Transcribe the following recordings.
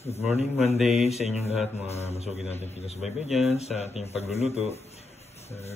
Good morning Monday sa inyong lahat mga masugid natin pinasubaybay dyan sa ating pagluluto.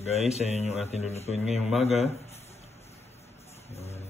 Guys, ayan yung ating lulutuin ngayong umaga.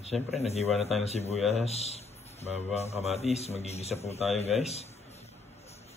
Siyempre, naghiwa na tayo ng sibuyas, bawang, kamatis. Magigisa po tayo guys.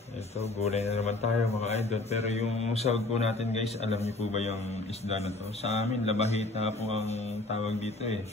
Ito, gulay na naman tayo mga idol. Pero yung sahog po natin guys, alam niyo po ba yung isda na to? Sa amin, labahita po ang tawag dito eh.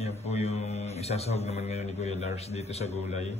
Yan po yung isasahog naman ngayon ni Kuya Lars dito sa gulay.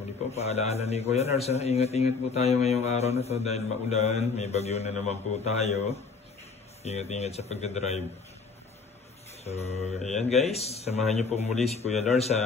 Muli po, paalaala ni Kuya Lars, ingat-ingat po tayo ngayong araw na to dahil maulan, may bagyo na naman po tayo. Ingat-ingat sa pagdadrive. So, ayan guys, samahan niyo po muli si Kuya Lars sa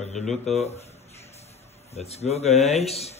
pagluluto. Let's go guys!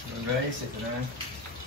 So guys, ito na.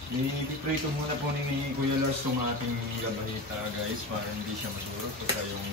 I-prito muna po ni Kuya Lars itong ating labahita guys para hindi siya masurog. Kaya yung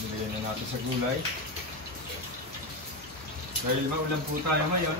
nilagyan na natin sa gulay. Dahil maulan po tayo ngayon,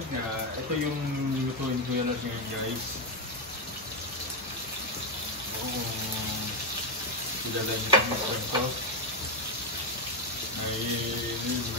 ito yung lutuin Kuya Lars ngayon guys. Kilala niyo sa mga ito. May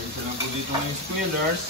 isa lang po dito ngayon si Kuya Lars.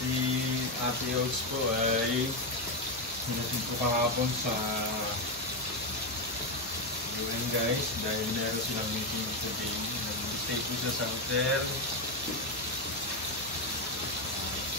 Si Ate Oaks po ay hinasin po kahapon sa gawin guys dahil meron silang meeting sa day. Nag-stay po siya sa hotel.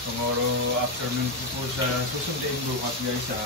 Tomorrow afternoon po siya susunduin bukas guys sa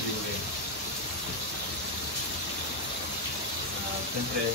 Riolin. Siyempre,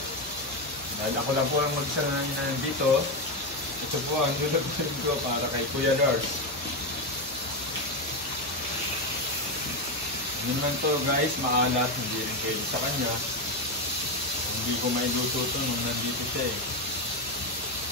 dahil ako lang po ang mag-isa na dito, ito po ang nilagyan ko para kay Kuya Lars. Yun lang to guys, maalat, hindi rin pwede sa kanya. Hindi ko mailuto to nung nandito siya eh.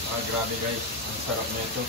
Grabe guys, ang sarap na ito.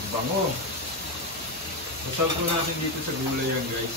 Ang bango. Masarap po natin dito sa gulay yan guys.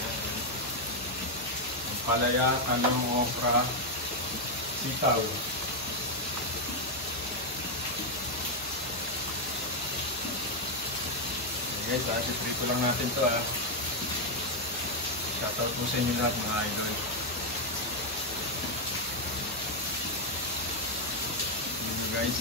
Ayan. Ang palaya, talong, okra, sitaw. Okay guys, iprito lang natin to ah. Shoutout po sa inyo lahat mga idol. Yun guys,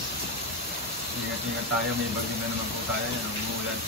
ingat-ingat tayo, may bagyo na naman po tayo, yan ang umuulan.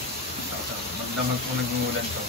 Magdamag po nag-umuulan to.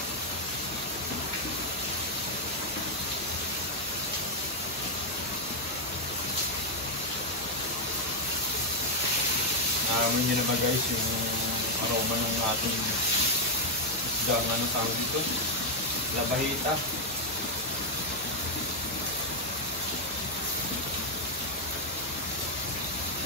Naamoy nyo na ba guys yung aroma ng ating isdang anong tawag dito? Labahita.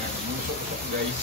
Ayan, musok-usok guys.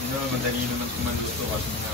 Hindi naman madali naman kumanduto kasi nga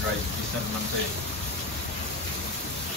dry fish na naman ito eh.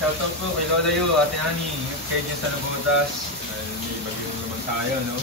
Shoutout po kay Lola Yo, Ate Ani, kay Diyos sa Nabotas. Dahil may bagyo naman tayo, no?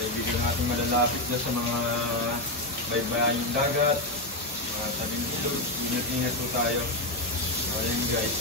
Kaibigan natin malalapit na sa mga baybayang dagat, mga tabing ilog, ingat-ingat po tayo. Ayan guys,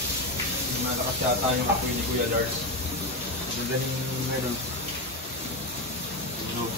malakas yata yung apoy ni Kuya Lars. Dadahin meron. Ilog.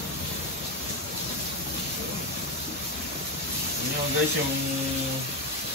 Yun guys, yung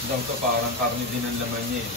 udang to parang karne din ang laman niya eh.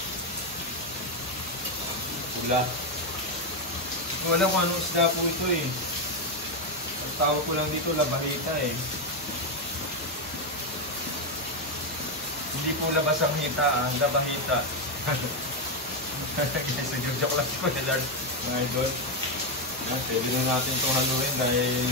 Pula. Wala kung anong isda po ito eh. Ang tawag ko lang dito, labahita eh. Hindi po labas ang hita, labahita. Joke lang ko, Lars, mga idol. Pwede na natin itong haluin dahil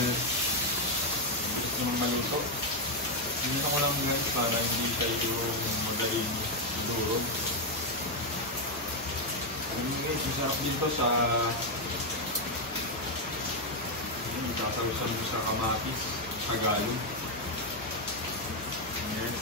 gusto naman maluto. Hindi ko lang guys para hindi kayo magaling durog. Guys, masarap dito sa sasalusan mo sa kamatis, Tagalog. Ayan.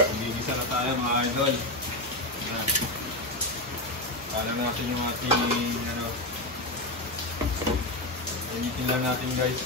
Magigisa na tayo mga idol. Ayan. Kala natin yung ating initin lang natin guys.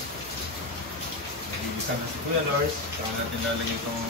Magigisa na si Kuya Lars. Saka natin lalagyan itong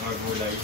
mga gulay.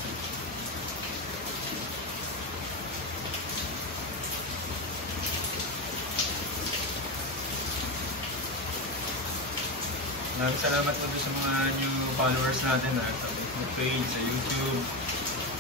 Maraming salamat po sa mga new followers natin sa Facebook page, sa YouTube.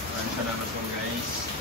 Maraming salamat po guys.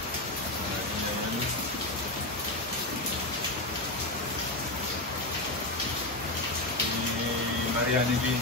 Mariana G.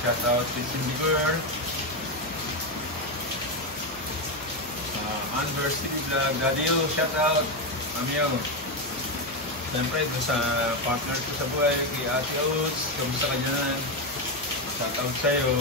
Shout out to Cindy Girl. Anver City Vlog. Daddy yo, shout out. Mami yo. Siyempre, doon sa partner ko sa buhay, kay Ate Oats. Kamusta ka dyan? Shout out sa'yo.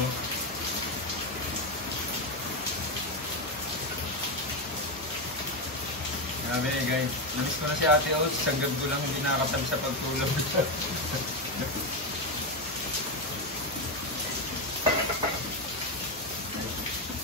Grabe guys, namiss ko na si Ate Oats. Sagad ko lang hindi nakakasab sa pagtulog.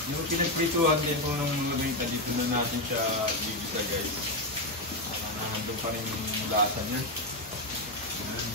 Yung pinagprituhan din po ng rita, dito na natin siya bibisa guys. Nahandong pa rin yung lasa niya. Ayan.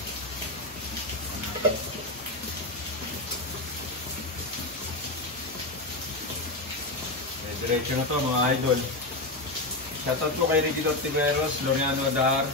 Diretso na to mga idol. Shoutout po kay Ricky Tiveros, Loriano Adar,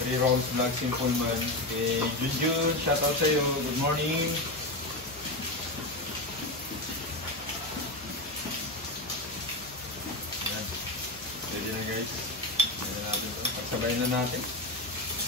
3 Rolls Vlog, Simple Man, kay Junjun, shoutout sa iyo, good morning. Ayan, ready na guys, ready na natin ito, pagsabayin na natin.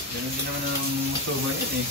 Ganun din naman ang musuban yun eh.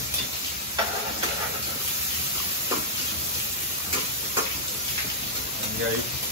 Ayan guys.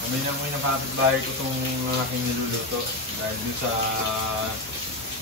Kami na mo yung nakapit-bahay ko itong aking niluluto dahil dun sa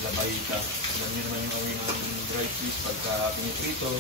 labayita. Alam niyo naman yung awi ng dry fish pagka piniprito.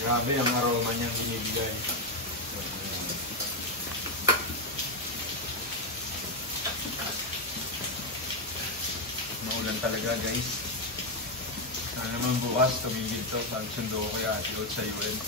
Grabe ang aroma niyang binibigay. Maulan talaga guys. Sana naman bukas tumigil to. Pagsundo ko kay Ate Oats sa UN.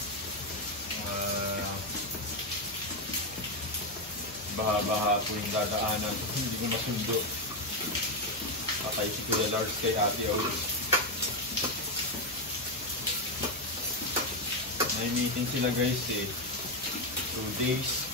Baha-baha po yung dadaanan. Hindi ko masundo. Patay si Kuya Lars kay Ate Oats. May meeting sila guys eh. 2 days.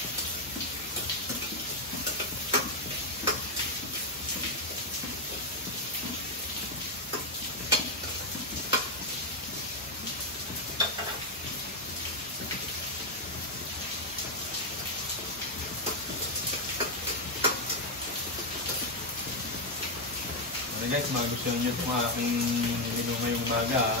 Guys, magustuhan nyo itong aking menu ngayong umaga.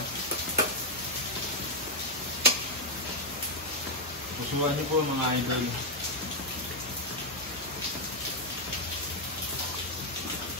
Pusuan nyo po mga idol.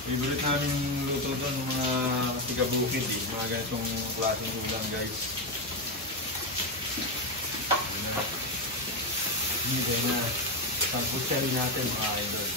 Favorite namin luto ito ng mga tiga-bukid eh. Mga ganitong klaseng ulam guys. Hindi na. Sampusya rin natin mga idol.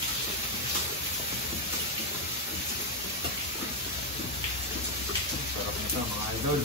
Mga idol.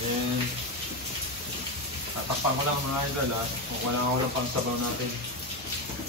And tatakpan ko lang mga idol ha. Kung wala ako ng pangsabaw natin.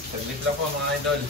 Saglit lang po mga idol.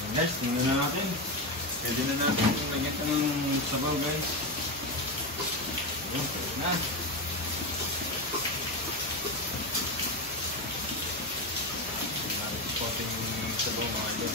And next, tingnan na natin. Pwede na natin lagyan ka ng sabaw guys. Ayun, pwede na. Konting sabaw mga idol.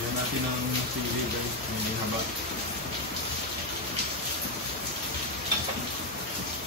Lagyan natin ang sili guys, hindi haba.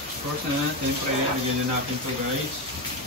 Of course na, siyempre, lagyan na natin ito guys.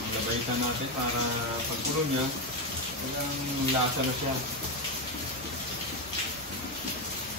Maglabayitan natin para pagpulo niya, walang lasa na siya.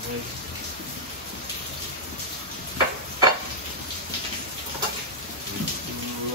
Guys.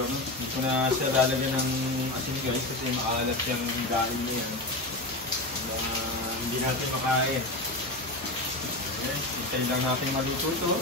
Hindi ko na siya lalagyan ng asin guys kasi maalat siyang gain niya yan. Hindi natin makain. Okay, hintayin lang natin maluto ito.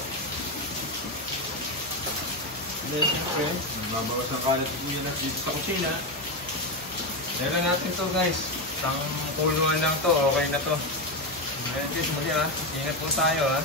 Then siyempre, magbabawas ng kalat ito yun dito sa kusina. Meron natin ito guys. Isang kuluan lang to, okay na to. Ayan guys, muli ha. Ingat po tayo ha.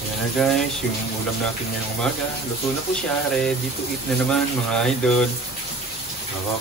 Ayan na guys, yung ulam natin ngayong umaga. Luto na po siya, ready to eat na naman mga idol.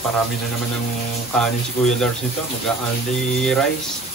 Parami na naman ng kanin si Kuya Lars nito, mag-a-only rice.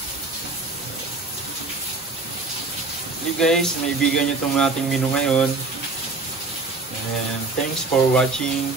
Okay guys, may bigyan nyo itong ating menu ngayon. And thanks for watching.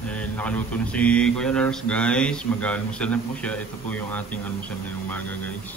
Eh, nakaluto na si Kuya Lars, guys. Mag-almusal na po siya. Ito po yung ating almusal ngayong umaga, guys.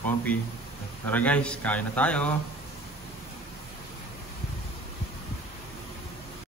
Coffee. Tara guys, kain na tayo.